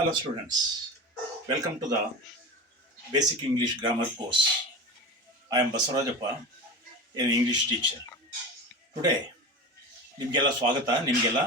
Hello students, welcome to the Basic English Grammar course. I am Basarajappa, an English teacher. Today, ನಿಮಗೆಲ್ಲ ಸ್ವಾಗತ. ನಿಮಗೆಲ್ಲ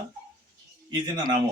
ಈ ದಿನ ನಾವು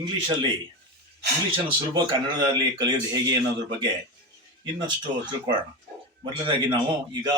ಇಂಗ್ಲೀಷನ್ನು ಸುಲಭ ಕನ್ನಡದಲ್ಲಿ ಕಲಿಯೋದು ಹೇಗೆ ಅನ್ನೋದ್ರ ಬಗ್ಗೆ ಇನ್ನಷ್ಟು ತಿಳ್ಕೊಳ್ಳೋಣ. ಮೊದಲನೇದಾಗಿ ನಾವು ಈಗ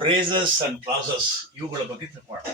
ಫ್ರೇಸಸ್ ಅಂಡ್ ಕ್ಲಾಸಸ್ ಇವುಗಳ ಬಗ್ಗೆ ತಿಳ್ಕೊಳ್ಳೋಣ.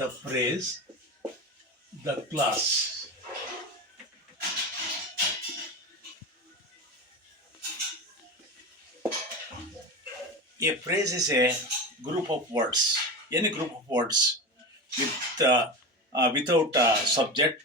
the phrase, the class. A phrase is a group of words, any group of words without a subject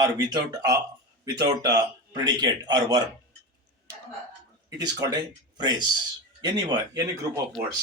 or without a predicate or verb. It is called a phrase. Any group of words.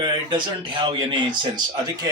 It doesn't have any sense. ಅದಕ್ಕೆ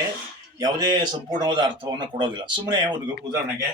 ಯಾವುದೇ ಸಂಪೂರ್ಣವಾದ ಅರ್ಥವನ್ನು ಕೊಡೋದಿಲ್ಲ. ಸುಮ್ಮನೆ ಒಂದು ಉದಾಹರಣೆಗೆ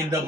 in the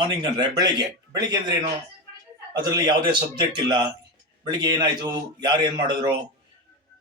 morning, ಅಂದ್ರೆ ಬೆಳಿಗ್ಗೆ ಅಂದ್ರೆ ಏನು? ಅದರಲ್ಲಿ ಯಾವುದೇ ಸಬ್ಜೆಕ್ಟ್ ಇಲ್ಲ. ಬೆಳಿಗ್ಗೆ ಏನಾಯ್ತು, ಯಾರು ಏನು ಮಾಡಿದ್ರು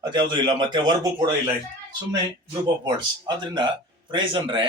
ಅದ್ಯಾವುದೂ ಇಲ್ಲ, ಮತ್ತೆ ವರ್ಬು ಕೂಡ ಇಲ್ಲ. ಸುಮ್ಮನೆ ಗ್ರೂಪ್ ಆಫ್ ವರ್ಡ್ಸ್. ಆದ್ರಿಂದ ಫ್ರೇಸ್ ಅಂದ್ರೆ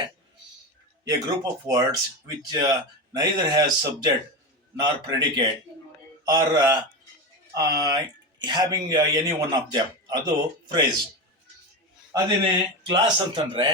a group of words which neither has subject nor predicate or having any one of them. ಅದು ಫ್ರೇಸ್. ಅದೇನೆ ಕ್ಲಾಸ್ ಅಂತಂದ್ರೆ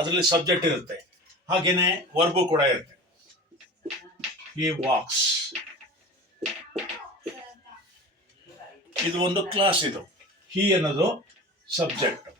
ಅದರಲ್ಲಿ ಸಬ್ಜೆಕ್ಟ್ ಇರುತ್ತೆ, ಹಾಗೇನೆ ವರ್ಬು ಕೂಡ ಇರುತ್ತೆ. he walks, ಇದು ಒಂದು ಕ್ಲಾಸ್. ಇದು he ಅನ್ನೋದು ಸಬ್ಜೆಕ್ಟ್,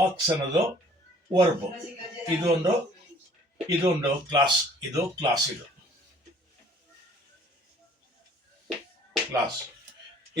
ವಾಕ್ಸ್ ಅನ್ನೋದು ವರ್ಬ್. ಇದೊಂದು ಕ್ಲಾಸ್. ಇದು ಕ್ಲಾಸ್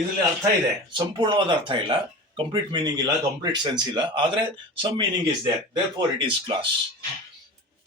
ಇದರಲ್ಲಿ ಅರ್ಥ ಇದೆ, ಸಂಪೂರ್ಣವಾದ ಅರ್ಥ ಇಲ್ಲ, ಕಂಪ್ಲೀಟ್ ಮೀನಿಂಗ್ ಇಲ್ಲ, ಕಂಪ್ಲೀಟ್ ಸೆನ್ಸ್ ಇಲ್ಲ, ಆದರೆ some meaning is there, therefore it is clause.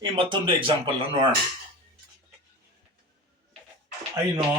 ಈ ಮತ್ತೊಂದು ಎಕ್ಸಾಂಪಲ್ ನೋಡೋಣ. I know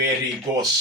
where he goes.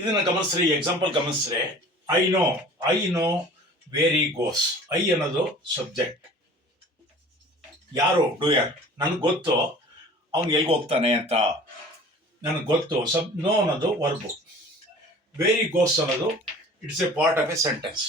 ಇದನ್ನ ಗಮನಿಸ್ರಿ, ಎಕ್ಸಾಂಪಲ್ ಗಮನಿಸ್ರೆ. I know where he goes. ಐ ಅನ್ನೋದು ಸಬ್ಜೆಕ್ಟ್, ಯಾರು ಡೂಯರ್, ನನಗೆ ಗೊತ್ತು ಅವನು ಎಲ್ಲಿಗೆ ಹೋಗ್ತಾನೆ ಅಂತ ನನಗೆ ಗೊತ್ತು. ನೋ ಅನ್ನೋದು ವರ್ಬು. ವೇರ್ ಹಿ ಗೋಸ್ ಅನ್ನೋದು it's A part of A sentence.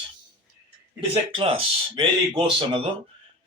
It is A class. Wear he goes ಅನ್ನೋದು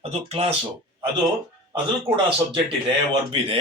ಅದು ಕ್ಲಾಸು. ಅದ್ರೂ ಕೂಡ ಸಬ್ಜೆಕ್ಟ್ ಇದೆ, ವರ್ಬ್ ಇದೆ,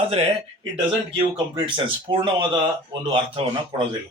ಆದರೆ it doesn't give complete sense, ಪೂರ್ಣವಾದ ಒಂದು ಅರ್ಥವನ್ನು ಕೊಡೋದಿಲ್ಲ.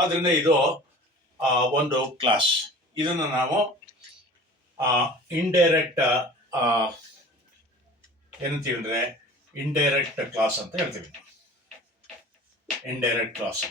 ಆದ್ರಿಂದ ಇದು ಒಂದು ಕ್ಲಾಸ್. ಇದನ್ನು ನಾವು ಇಂಡೈರೆಕ್ಟ್ ಏನಂತೀವಿ ಅಂದ್ರೆ ಇಂಡೈರೆಕ್ಟ್ ಕ್ಲಾಸ್ ಅಂತ ಹೇಳ್ತೀವಿ. ಇಂಡೈರೆಕ್ಟ್ ಕ್ಲಾಸ್,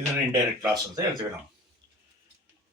ಇದನ್ನು ಇಂಡೈರೆಕ್ಟ್ ಕ್ಲಾಸ್ ಅಂತ ಹೇಳ್ತೀವಿ ನಾವು.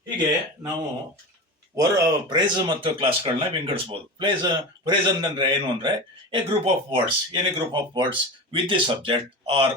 ಹೀಗೆ ನಾವು ಫ್ರೇಸ್ ಮತ್ತು ಕ್ಲಾಸ್ಗಳನ್ನ ವಿಂಗಡಿಸ್ಬೋದು. ಫ್ರೇಸ್ ಅಂತಂದ್ರೆ ಏನು ಅಂದ್ರೆ a group of words, any group of words with the subject or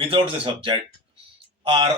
without the subject, or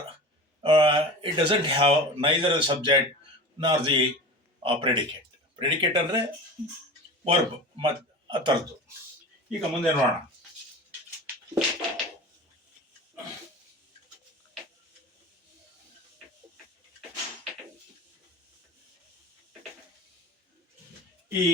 it doesn't have neither the subject nor the predicate. Predicate ಅಂದ್ರೆ ವರ್ಬ್ ಆ ಥರದ್ದು. ಈಗ ಮುಂದೆ ನೋಡೋಣ. ಈ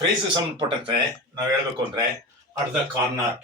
ಫ್ರೇಸ್ ಸಂಬಂಧಪಟ್ಟಂತೆ ನಾವು ಹೇಳ್ಬೇಕು ಅಂದ್ರೆ at the corner,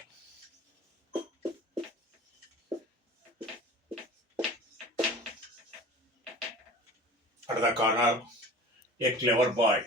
at the corner, a clever boy.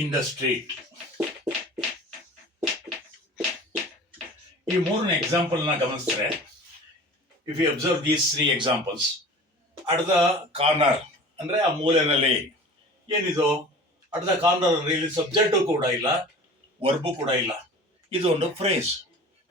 In the street. ಈ ಮೂರನೇ ಎಕ್ಸಾಂಪಲ್ ನ ಗಮನಿಸಿದ್ರೆ, if you observe these 3 examples, at the corner ಅಂದ್ರೆ ಆ ಮೂಲೆಯಲ್ಲಿ ಏನಿದು? ಅಟ್ ದ ಕಾರ್ನರ್ ಅಂದ್ರೆ ಇಲ್ಲಿ ಸಬ್ಜೆಕ್ಟು ಕೂಡ ಇಲ್ಲ, ವರ್ಬು ಕೂಡ ಇಲ್ಲ. ಇದು ಒಂದು ಫ್ರೇಸ್.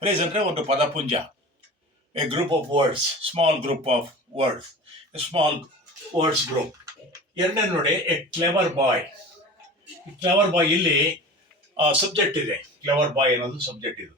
ಫ್ರೇಸ್ ಅಂದ್ರೆ ಒಂದು ಪದಪುಂಜ. A group of words, small group of words, a small words group. ಎರಡನೇ ನೋಡಿ, ಎ ಕ್ಲೆವರ್ ಬಾಯ್. ಕ್ಲೆವರ್ ಬಾಯ್ ಇಲ್ಲಿ ಸಬ್ಜೆಕ್ಟ್ ಇದೆ, ಕ್ಲೆವರ್ ಬಾಯ್ ಅನ್ನೋದು ಸಬ್ಜೆಕ್ಟ್ ಇದು.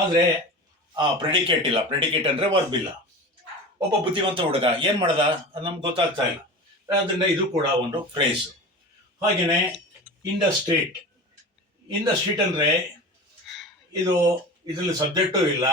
ಆದ್ರೆ ಪ್ರೆಡಿಕೇಟ್ ಇಲ್ಲ. ಪ್ರೆಡಿಕೇಟ್ ಅಂದ್ರೆ ವರ್ಬ್ ಇಲ್ಲ. ಒಬ್ಬ ಬುದ್ಧಿವಂತ ಹುಡುಗ ಏನ್ ಮಾಡದ ನಮ್ಗೆ ಗೊತ್ತಾಗ್ತಾ ಇಲ್ಲ. ಅದರಿಂದ ಇದು ಕೂಡ ಒಂದು ಫ್ರೇಸ್. ಹಾಗೆಯೇ in the street. In the street ಅಂದರೆ ಇದು ಇದರಲ್ಲಿ ಸಬ್ಜೆಕ್ಟು ಇಲ್ಲ,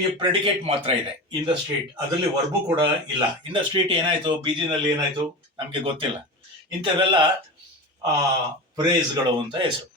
ಈ ಪ್ರೆಡಿಕೇಟ್ ಮಾತ್ರ ಇದೆ. ಇನ್ ದ ಸ್ಟ್ರೀಟ್ ಅದರಲ್ಲಿ ವರ್ಬು ಕೂಡ ಇಲ್ಲ. ಇನ್ ದ ಸ್ಟ್ರೀಟ್ ಏನಾಯ್ತು, ಬೀದಿನಲ್ಲಿ ಏನಾಯ್ತು ನಮಗೆ ಗೊತ್ತಿಲ್ಲ. ಇಂಥವೆಲ್ಲ ಫ್ರೇಸ್ಗಳು ಅಂತ ಹೆಸರು.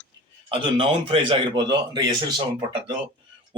ಅದು ನೌನ್ ಫ್ರೇಸ್ ಆಗಿರ್ಬೋದು, ಅಂದರೆ ಹೆಸರು ಸಂಬಂಧಪಟ್ಟದ್ದು.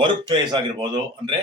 ವರ್ಕ್ ಫ್ರೇಸ್ ಆಗಿರ್ಬೋದು, ಅಂದರೆ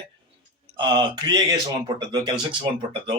ಕ್ರಿಯೆಗೆ ಸಂಬಂಧಪಟ್ಟದ್ದು, ಕೆಲಸಕ್ಕೆ ಸಂಬಂಧಪಟ್ಟದ್ದು.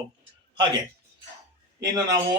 ಹಾಗೆ ಇನ್ನು ನಾವು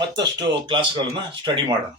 ಮತ್ತಷ್ಟು ಕ್ಲಾಸ್ಗಳನ್ನ ಸ್ಟಡಿ ಮಾಡೋಣ.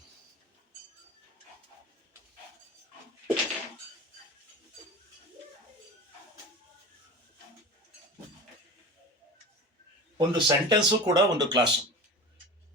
ಒಂದು ಸೆಂಟೆನ್ಸು ಕೂಡ ಒಂದು ಕ್ಲಾಸ್.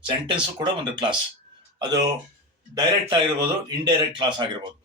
ಸೆಂಟೆನ್ಸು ಕೂಡ ಒಂದು ಕ್ಲಾಸ್. ಅದು ಡೈರೆಕ್ಟ್ ಆಗಿರ್ಬೋದು, ಇಂಡೈರೆಕ್ಟ್ ಕ್ಲಾಸ್ ಆಗಿರ್ಬೋದು.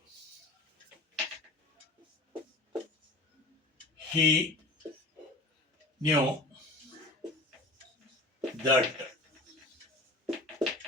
He knew that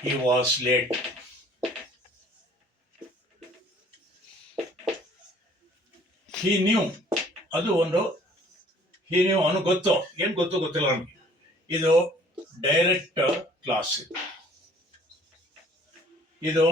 he was late. He knew ಅದು ಒಂದು he knew ಅವನು ಗೊತ್ತು. ಏನು ಗೊತ್ತು ಗೊತ್ತಿಲ್ಲ ನಮಗೆ. ಇದು ಡೈರೆಕ್ಟ್ ಕ್ಲಾಸ್. ಇದು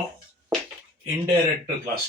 indirect class.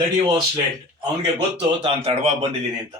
That he was late. ಅವನಿಗೆ ಗೊತ್ತು ತಾನು ತಡವಾಗಿ ಬಂದಿದ್ದೀನಿ ಅಂತ.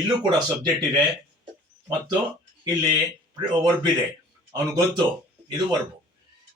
ಇಲ್ಲೂ ಕೂಡ ಸಬ್ಜೆಕ್ಟ್ ಇದೆ ಮತ್ತು ಇಲ್ಲಿ ವರ್ಬ್ ಇದೆ. ಅವನು ಗೊತ್ತು, ಇದು ವರ್ಬು.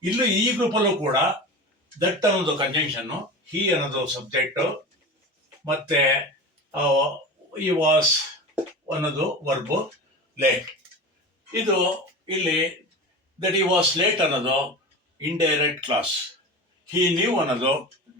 ಇಲ್ಲೂ ಈ ಗ್ರೂಪಲ್ಲೂ ಕೂಡ ದಟ್ ಅನ್ನೋದು ಕಂಜಂಕ್ಷನ್ನು, ಹಿ ಅನ್ನೋದು ಸಬ್ಜೆಕ್ಟು, ಮತ್ತೆ ಈ ವಾಸ್ ಅನ್ನೋದು ವರ್ಬು, ಲೇಟ್. ಇದು ಇಲ್ಲಿ ದಟ್ ಹಿ ವಾಸ್ ಲೇಟ್ ಅನ್ನೋದು ಇಂಡೈರೆಕ್ಟ್ ಕ್ಲಾಸ್, ಹಿ ನ್ಯೂ ಅನ್ನೋದು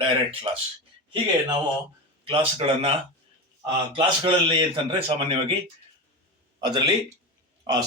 ಡೈರೆಕ್ಟ್ ಕ್ಲಾಸ್. ಹೀಗೆ ನಾವು ಕ್ಲಾಸ್ಗಳಲ್ಲಿ ಅಂತಂದರೆ ಸಾಮಾನ್ಯವಾಗಿ ಅದರಲ್ಲಿ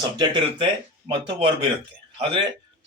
ಸಬ್ಜೆಕ್ಟ್ ಇರುತ್ತೆ ಮತ್ತು ವರ್ಬ್ ಇರುತ್ತೆ. ಆದರೆ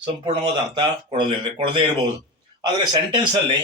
ಸಂಪೂರ್ಣವಾದ ಅರ್ಥ ಕೊಡದೇ ಇರಬಹುದು. ಆದರೆ ಸೆಂಟೆನ್ಸಲ್ಲಿ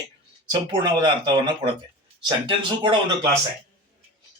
ಸಂಪೂರ್ಣವಾದ ಅರ್ಥವನ್ನು ಕೊಡುತ್ತೆ. ಸೆಂಟೆನ್ಸು ಕೂಡ ಒಂದು ಕ್ಲಾಸೇ.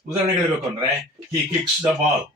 ಉದಾಹರಣೆ ಹೇಳಬೇಕು ಅಂದರೆ, ಹಿ ಕಿಕ್ಸ್ ದ ಬಾಲ್.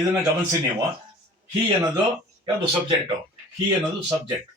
ಇದನ್ನು ಗಮನಿಸಿ ನೀವು. ಹಿ ಅನ್ನೋದು ಯಾವುದು ಸಬ್ಜೆಕ್ಟು, ಹಿ ಅನ್ನೋದು ಸಬ್ಜೆಕ್ಟ್.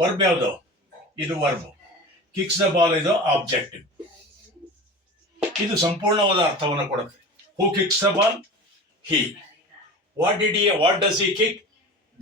ವರ್ಬ್ ಯಾವುದು, ಇದು ವರ್ಬ್. ಕಿಕ್ಸ್ ದ ಬಾಲ್ ಇದು ಆಬ್ಜೆಕ್ಟಿವ್. ಇದು ಸಂಪೂರ್ಣವಾದ ಅರ್ಥವನ್ನು ಕೊಡುತ್ತೆ. Who kicks the ball, he. What does he kick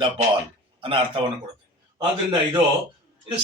the ball ಅನ್ನೋ ಅರ್ಥವನ್ನು ಕೊಡುತ್ತೆ. ಆದ್ರಿಂದ ಇದು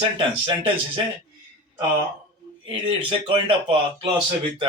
sentence is it's a kind of clause with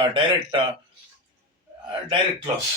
direct clause.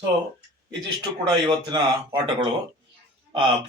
So ಇದಿಷ್ಟು ಕೂಡ ಇವತ್ತಿನ ಪಾಠಗಳು,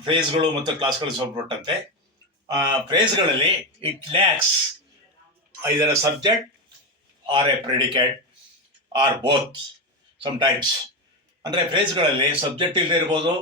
ಫ್ರೇಸ್ಗಳು ಮತ್ತು ಕ್ಲಾಸ್ಗಳು ಸಂಬಂಧಪಟ್ಟಂತೆ. ಫ್ರೇಸ್ಗಳಲ್ಲಿ it lacks either a subject or a predicate or both sometimes. ಅಂದರೆ ಫ್ರೇಸ್ಗಳಲ್ಲಿ ಸಬ್ಜೆಕ್ಟ್ ಇಲ್ಲದೆ ಇರ್ಬೋದು,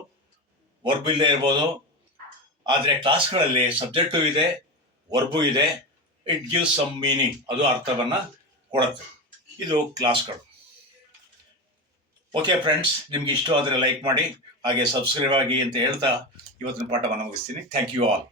ವರ್ಬ್ ಇಲ್ಲದೆ ಇರ್ಬೋದು. ಆದರೆ ಕ್ಲಾಸ್ಗಳಲ್ಲಿ ಸಬ್ಜೆಕ್ಟು ಇದೆ, ವರ್ಬು ಇದೆ. ಇಟ್ ಗಿವ್ಸ್ ಸಮ್ ಮೀನಿಂಗ್, ಅದು ಅರ್ಥವನ್ನು ಕೊಡುತ್ತೆ. ಇದು ಕ್ಲಾಸ್ಗಳು. ಓಕೆ ಫ್ರೆಂಡ್ಸ್, ನಿಮ್ಗೆ ಇಷ್ಟ ಆದರೆ ಲೈಕ್ ಮಾಡಿ, ಹಾಗೆ ಸಬ್ಸ್ಕ್ರೈಬ್ ಆಗಿ ಅಂತ ಹೇಳ್ತಾ ಇವತ್ತಿನ ಪಾಠವನ್ನು ಮುಗಿಸ್ತೀನಿ. Thank you all.